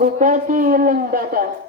Bupati Lembata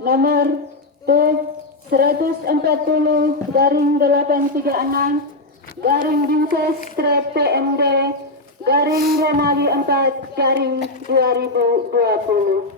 nomor T-836/PMD/Romali 4/2020.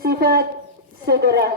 Sifat segera.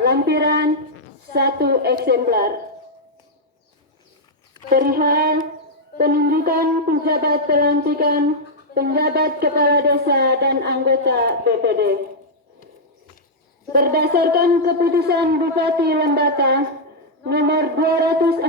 Lampiran 1 eksemplar. Perihal penunjukan penjabat pelantikan penjabat kepala desa dan anggota BPD. Berdasarkan keputusan Bupati Lembata nomor 248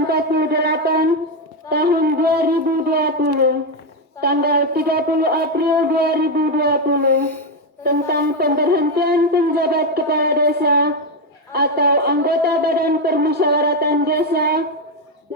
tahun 2020 tanggal 30 April 2020 tentang pemberhentian penjabat kepala desa atau anggota Badan Permusyawaratan Desa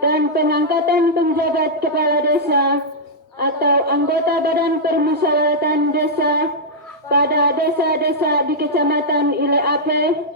dan pengangkatan penjabat kepala desa atau anggota Badan Permusyawaratan Desa pada desa-desa di Kecamatan Ileape,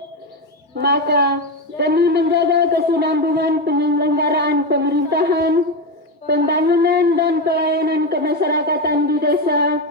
maka demi menjaga kesinambungan penyelenggaraan pemerintahan, pembangunan dan pelayanan kemasyarakatan di desa,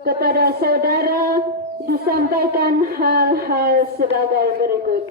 kepada saudara disampaikan hal-hal sebagai berikut.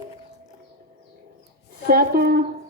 1.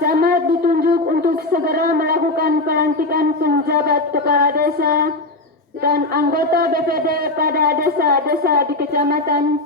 Camat ditunjuk untuk segera melakukan pelantikan penjabat kepala desa dan anggota BPD pada desa-desa di kecamatan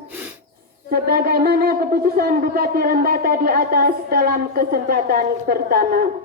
sebagaimana keputusan Bupati Lembata di atas dalam kesempatan pertama.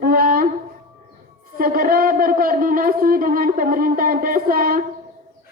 2. Segera berkoordinasi dengan pemerintah desa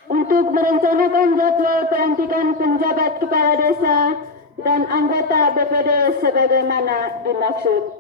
untuk merencanakan jadwal pelantikan penjabat kepala desa dan anggota BPD sebagaimana dimaksud.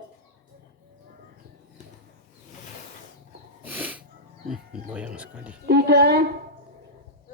Goyang sekali. 3.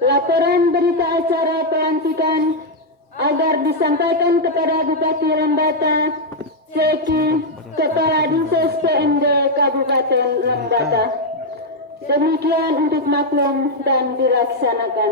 Laporan berita acara pelantikan agar disampaikan kepada Bupati Lembata, Ceki, Kepala Dinsos PMD Kabupaten Lembata. Demikian untuk maklum dan dilaksanakan.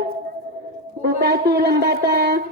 Bupati Lembata,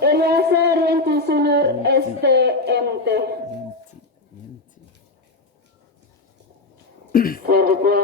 Eliasa Rianti Sunur, STMT. Selanjutnya,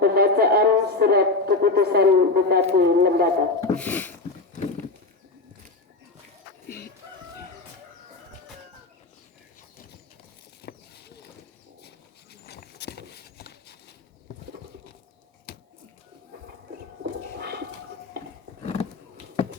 pembacaan surat keputusan Bupati Lembata.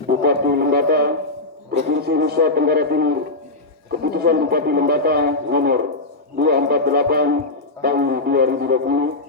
Bupati Lembata, Provinsi Nusa Tenggara Timur. Keputusan Bupati Lembata nomor 248 tahun 2020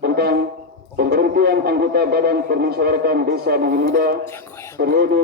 tentang pemberhentian anggota Badan Permusyawaratan Desa Bumi Muda periode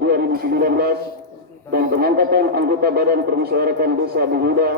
2013-2019 dan pengangkatan anggota Badan Permusyawaratan Desa Bumi Muda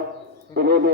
periode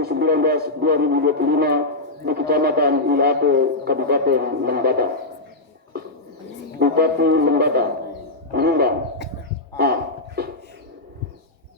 2019-2025 di Kecamatan Ileape, Kabupaten Lembata. Bupati Lembata menimbang A.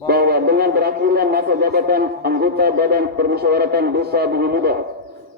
Bahwa dengan berakhirnya masa jabatan anggota Badan Permusyawaratan Desa Bumi Muda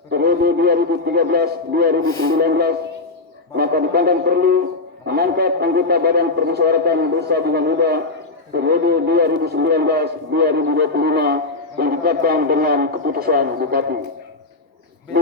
periode 2013-2019, maka dipandang perlu mengangkat anggota Badan Permusyawaratan Desa Bumi Muda periode 2019-2025 yang ditetapkan dengan keputusan Bupati. B.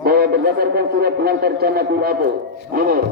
Bahwa berdasarkan surat pengantar Camat Ileape nomor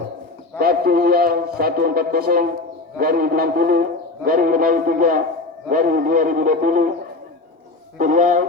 KCIA 140/60/2020 perihal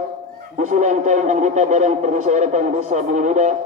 usulan calon anggota Badan Permusyawaratan Desa Bumi Muda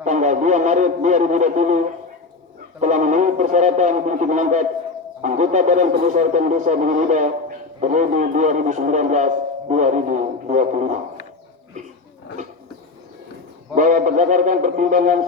tanggal 2 Maret 2020 telah memenuhi persyaratan untuk mengangkat anggota Badan Permusyawaratan Desa Bumi Muda periode 2019-2025. Bahwa berdasarkan pertimbangan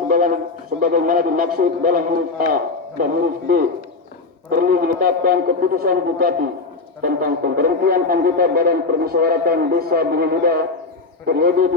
sebagaimana dimaksud dalam huruf A dan huruf B, perlu menetapkan keputusan Bupati tentang pemberhentian anggota Badan Permusyawaratan Desa Bumi Muda periode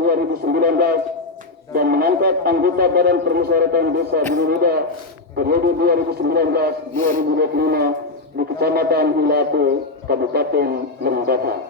2013-2019 dan mengangkat anggota Badan Permusyawaratan Desa Bumi Muda periode 2019-2025 di Kecamatan Ileape, Kabupaten Lembata.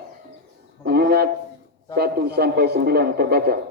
Mengingat 1-9 terbaca.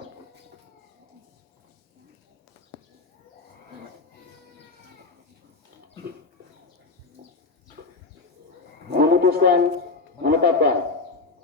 Memutuskan menetapkan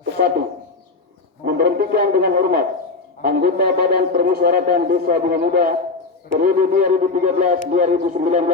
ke-1, memberhentikan dengan hormat anggota Badan Permusyawaratan Desa Bumi Muda periode 2013-2019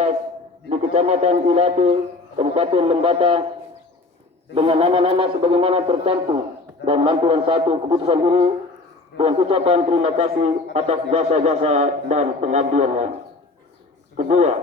di Kecamatan Ilate, Kabupaten Lembata dengan nama-nama sebagaimana tercantum dalam lampiran 1 keputusan ini dengan ucapan terima kasih atas jasa-jasa dan pengabdiannya. Kedua,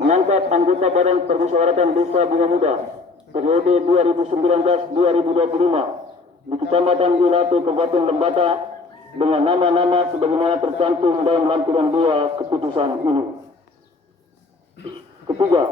mengangkat anggota Badan Permusyawaratan Desa Bunga Muda periode 2019-2025 di Kecamatan Ilate, Kabupaten Lembata dengan nama-nama sebagaimana tercantum dalam lampiran 2 keputusan ini. Ketiga,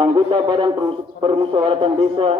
anggota Badan Permusyawaratan Desa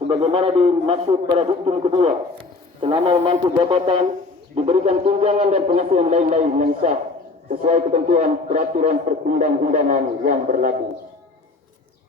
sebagaimana dimaksud pada diktum kedua selama memangku jabatan diberikan tunjangan dan penghasilan lain-lain yang sah sesuai ketentuan peraturan perundang-undangan yang berlaku.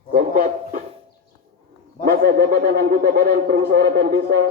Keempat, masa jabatan anggota Badan Permusyawaratan Desa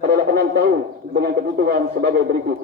adalah 6 tahun dengan ketentuan sebagai berikut.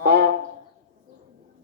A.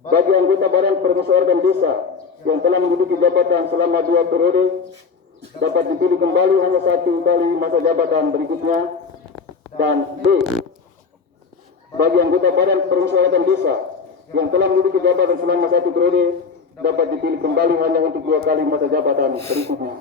Bagi anggota Badan Permusyawaratan Desa yang telah menduduki jabatan selama 2 periode dapat dipilih kembali hanya 1 kali masa jabatan berikutnya. Dan B. Bagi anggota Badan Permusyawaratan Desa yang telah menduduki jabatan selama 1 periode dapat dipilih kembali hanya untuk 2 kali masa jabatan berikutnya.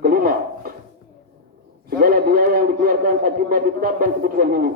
Kelima, segala biaya yang dikeluarkan akibat ditetapkan keputusan ini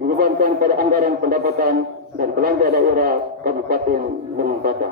dibebankan pada anggaran pendapatan dan belanja daerah Kabupaten Lembata.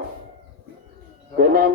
Keenam,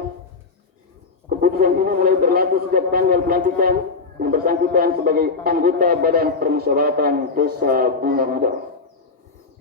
keputusan ini mulai berlaku sejak tanggal pelantikan yang bersangkutan sebagai anggota Badan Permusyawaratan Desa Bunga Muda.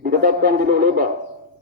Ditetapkan di Loleba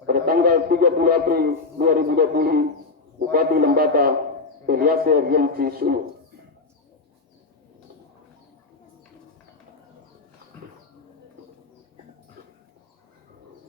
pada tanggal 30 April 2020, Bupati Lembata Eliezer Yenci Sulu.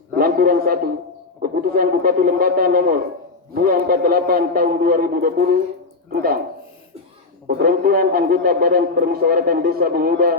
Lampiran 1, Keputusan Bupati Lembata nomor 248 tahun 2020 tentang pemberhentian anggota Badan Permusyawaratan Desa Bunga Muda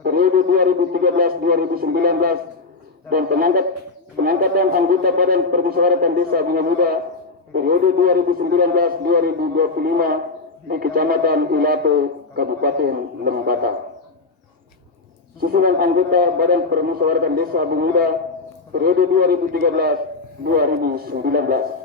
periode 2013-2019 dan pengangkatan anggota Badan Permusyawaratan Desa Bunga Muda periode 2019-2025 di Kecamatan Ilate, Kabupaten Lembata. Susunan anggota Badan Permusyawaratan Desa Bunga Muda periode 2013-2019.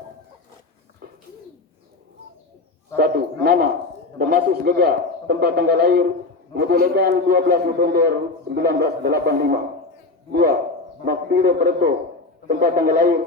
1. Nama Damasus Gega, tempat tanggal lahir dibolehkan 12 November 1985. 2. Makfire Preto, tempat tanggal lahir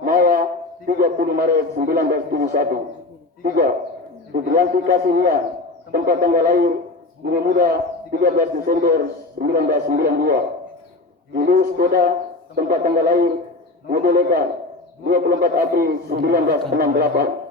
Mawa 30 Maret 1971. 3. Budrianti Kasihia, tempat tanggal lahir Bunga Muda 13 Desember 1992. Julius Koda, tempat tanggal lahir dibolehkan 24 April 1968.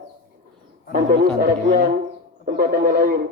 Antonius Arapian, tempat tanggal lahir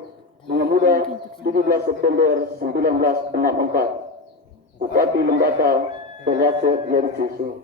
Bunga Muda 17 September 1964. Bupati Lembata Eliezer Yenci Sulu.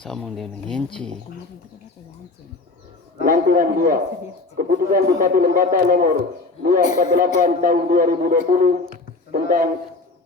Somong dia ng Yenci. Lampiran 2, Keputusan Bupati Lembata nomor 248 tahun 2020 tentang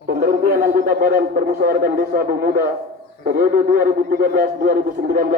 pemberhentian anggota Badan Permusyawaratan Desa Bunga Muda periode 2013-2019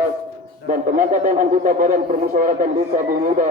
dan pengangkatan anggota Badan Permusyawaratan Desa Bunga Muda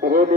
periode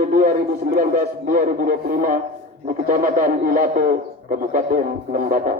2019-2025 di Kecamatan Ilate, Kabupaten Lembata.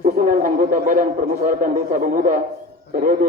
Susunan anggota Badan Permusyawaratan Desa Bunga Muda periode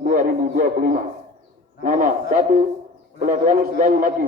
2019-2025. Nama 1. Pelatihanus Gayu Maki,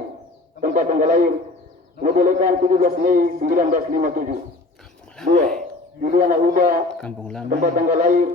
tempat tanggal lahir dibolehkan 17 Mei 1957. 2. Juliana Uba, Kampung Lama. tempat tanggal lahir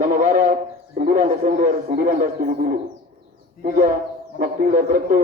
Lama Barat 9 Desember 1970. 3. Makfire Preto,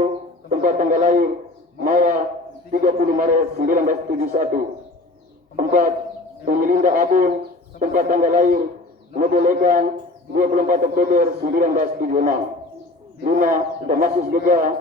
tempat tanggal lahir Mawa 30 Maret 1971. 4. Melinda Abun, tempat tanggal lahir dibolehkan 24 Oktober 1976. 5. Damasus Gega,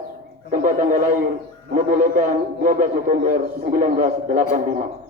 tempat tanggal lahir dibolehkan 12 November 1985.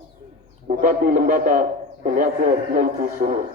Bupati Lembata Eliezer Yenci Sulu.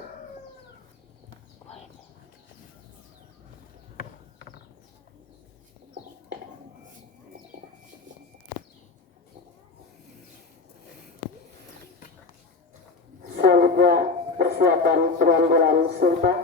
Selanjutnya persiapan pengambilan sumpah.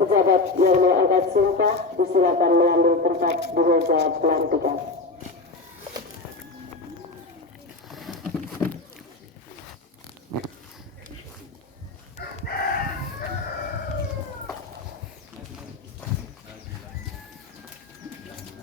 Pejabat yang mengangkat sumpah disilakan mengambil tempat di meja pelantikan.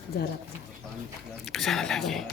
Kesana lagi.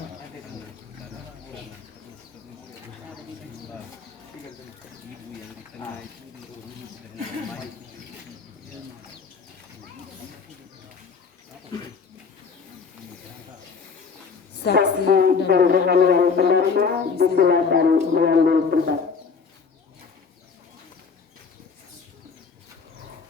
Saksi dan rohani yang benarnya disilakan mengambil tempat.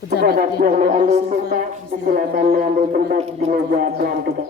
Pejabat yang mengambil sumpah disilakan mengambil tempat di meja pelantikan.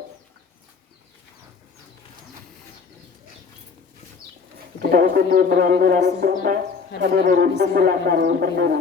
Kita ikuti pengambilan sumpah. Hadirin disilakan berdiri.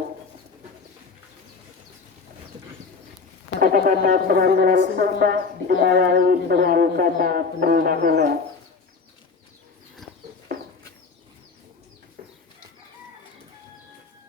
Kata-kata pengambilan sumpah diawali dengan kata pendahuluan.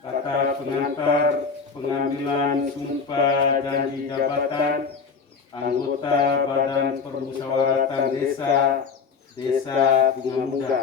Kata pengantar pengambilan sumpah janji jabatan anggota Badan Permusyawaratan Desa Bunga Muda.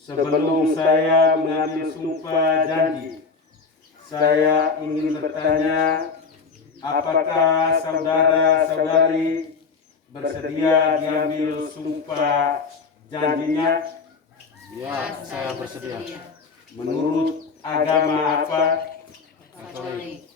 Sebelum saya mengambil sumpah janji, saya ingin bertanya, apakah saudara-saudari bersedia diambil sumpah janjinya? Ya, saya bersedia. Menurut agama apa? Katolik.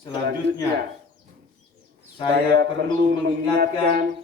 Selanjutnya, saya perlu mengingatkan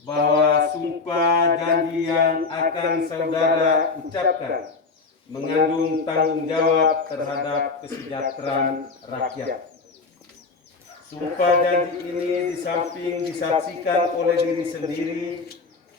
bahwa sumpah janji yang akan saudara ucapkan mengandung tanggung jawab terhadap kesejahteraan rakyat. Sumpah janji ini di samping disaksikan oleh diri sendiri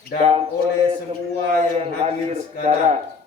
dan oleh semua yang hadir sekarang,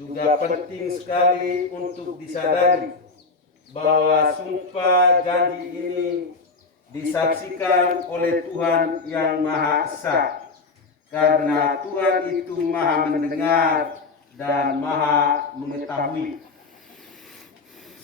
juga penting sekali untuk disadari bahwa sumpah janji ini disaksikan oleh Tuhan yang Maha Esa, karena Tuhan itu Maha mendengar dan Maha mengetahui.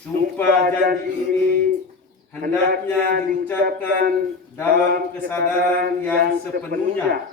Sumpah janji ini hendaknya diucapkan dalam kesadaran yang sepenuhnya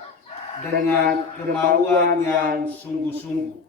dengan kemauan yang sungguh-sungguh.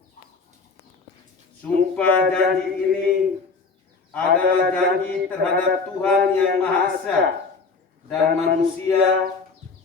Sumpah janji ini adalah janji terhadap Tuhan yang Maha Esa dan manusia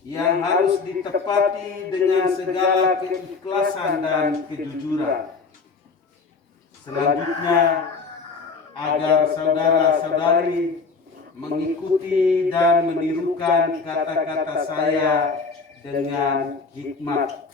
yang harus ditepati dengan segala keikhlasan dan kejujuran. Selanjutnya, agar saudara-saudari mengikuti dan menirukan kata-kata saya dengan hikmat.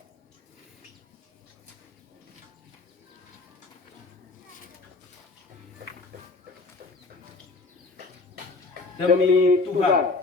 Demi Tuhan,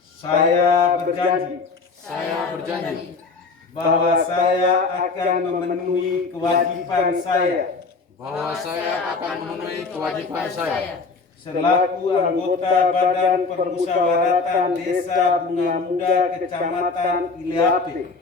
saya berjanji bahwa saya akan memenuhi kewajiban saya selaku anggota Badan Permusyawaratan Desa Bunga Muda Kecamatan Ilape.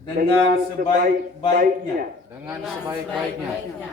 Dengan sebaik-baiknya,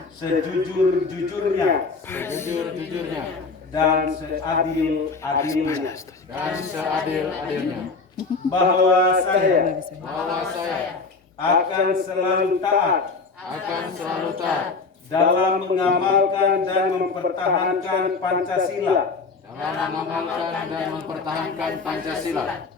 sejujur-jujurnya, dan seadil-adilnya, bahwa saya akan selalu taat dalam mengamalkan dan mempertahankan Pancasila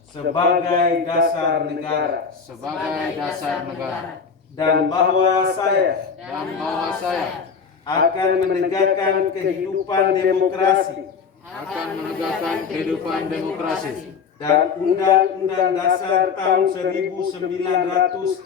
sebagai dasar negara, dan bahwa saya akan menegakkan kehidupan demokrasi dan Undang-Undang Dasar tahun 1945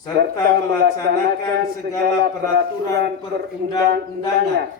serta melaksanakan segala peraturan perundang-undangan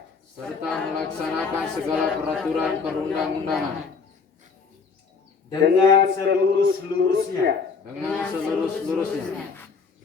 dengan seluruh-seluruhnya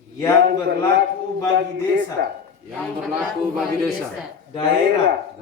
yang berlaku bagi desa, daerah,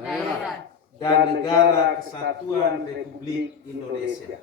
dan negara kesatuan Republik Indonesia.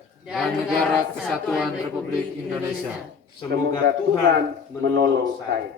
Semoga Tuhan menolong saya.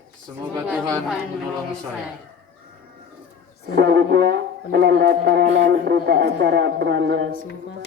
Selanjutnya, penandatanganan berita acara pengambilan sumpah.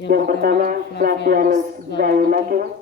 Yang pertama, Flavianus Gayu Making.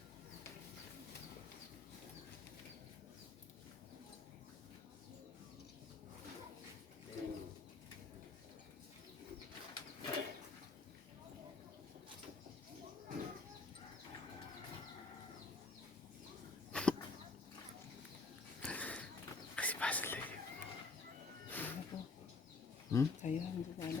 Saya juga ada.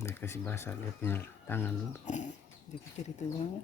Dia kasih basah dia punya tangan dulu. Dipikir itu banget.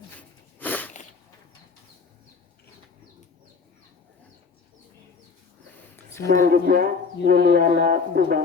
Selanjutnya Yuliana Buba.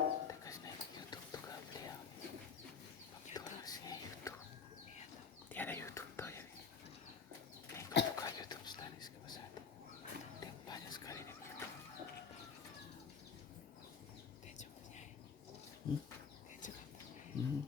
Dia ada YouTube tuh ya. Kau buka YouTube Stanis ke besar. Dia banyak sekali di YouTube. Dia juga punya. Hmm? Dia juga punya. Hmm.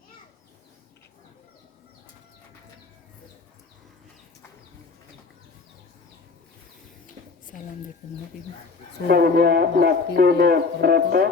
Salam di penuh. Sandra Matilde Proto.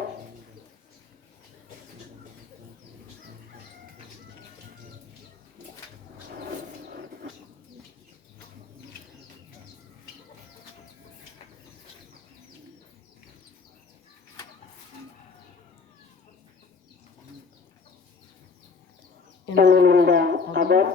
Emilinda Abad.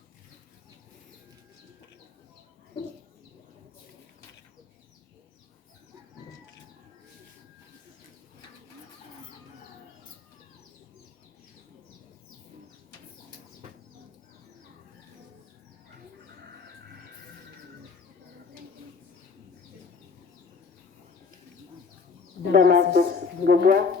Damasus Gugwa.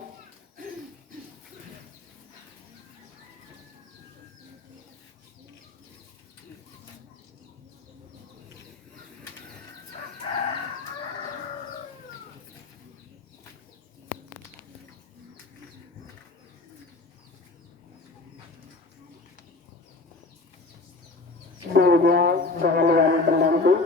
Selanjutnya keahlian pendamping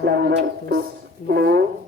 Lambertus Blue.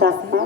Saksi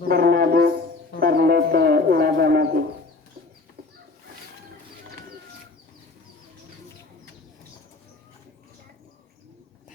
Bernadus Barlete Labamati.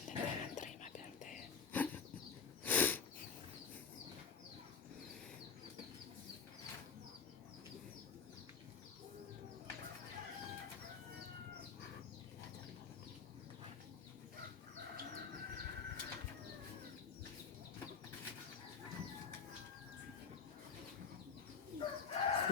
Terima kasih.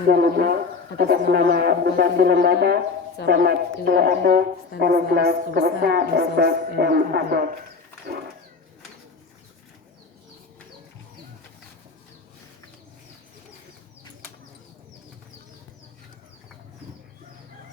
Selanjutnya atas nama Bupati Lembaga Camat LAP Stanislas Kersa SSMAP.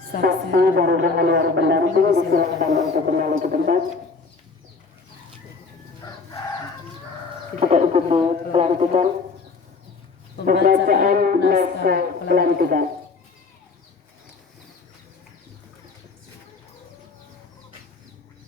Saksi dan keahlian pendamping disilakan untuk kembali ke tempat. Kita ikuti pelantikan. Pembacaan naskah pelantikan.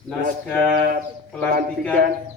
Naskah pelantikan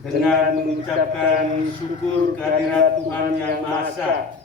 dengan mengucapkan syukur kehadirat Tuhan Yang Maha Esa.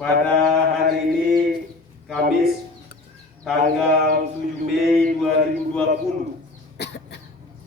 Pada hari ini Kamis tanggal 7 Mei 2020,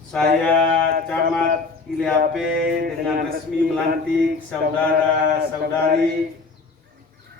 saya Camat Iliape dengan resmi melantik saudara-saudari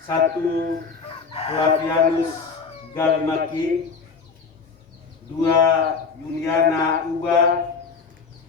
1. Flavianus Galimaki, 2. Yuliana Uba,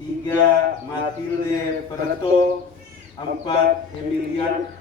3. Matilde Preto, 4.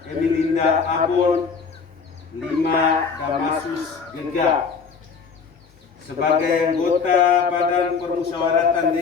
Emilinda Abon, 5. Damasus Gega. Sebagai anggota Badan Permusyawaratan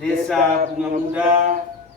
Desa Bunga Muda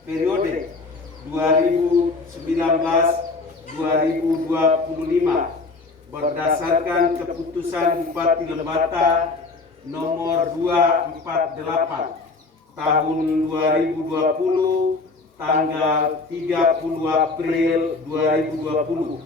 periode 2019-2025 berdasarkan keputusan Bupati Lembata nomor 248 tahun 2020 tanggal 30 April 2020.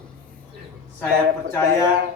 Saya percaya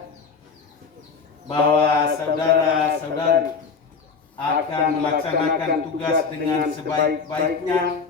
bahwa saudara-saudari akan melaksanakan tugas dengan sebaik-baiknya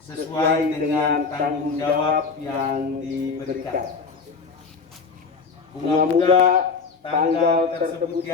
sesuai dengan tanggung jawab yang diberikan. Bunga-bunga tanggal tersebut di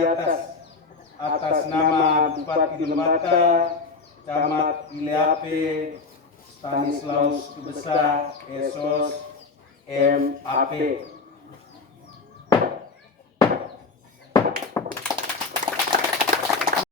atas nama Bupati Lembata, Camat Ileape, Stanislaus Kebesa, Esos, MAP.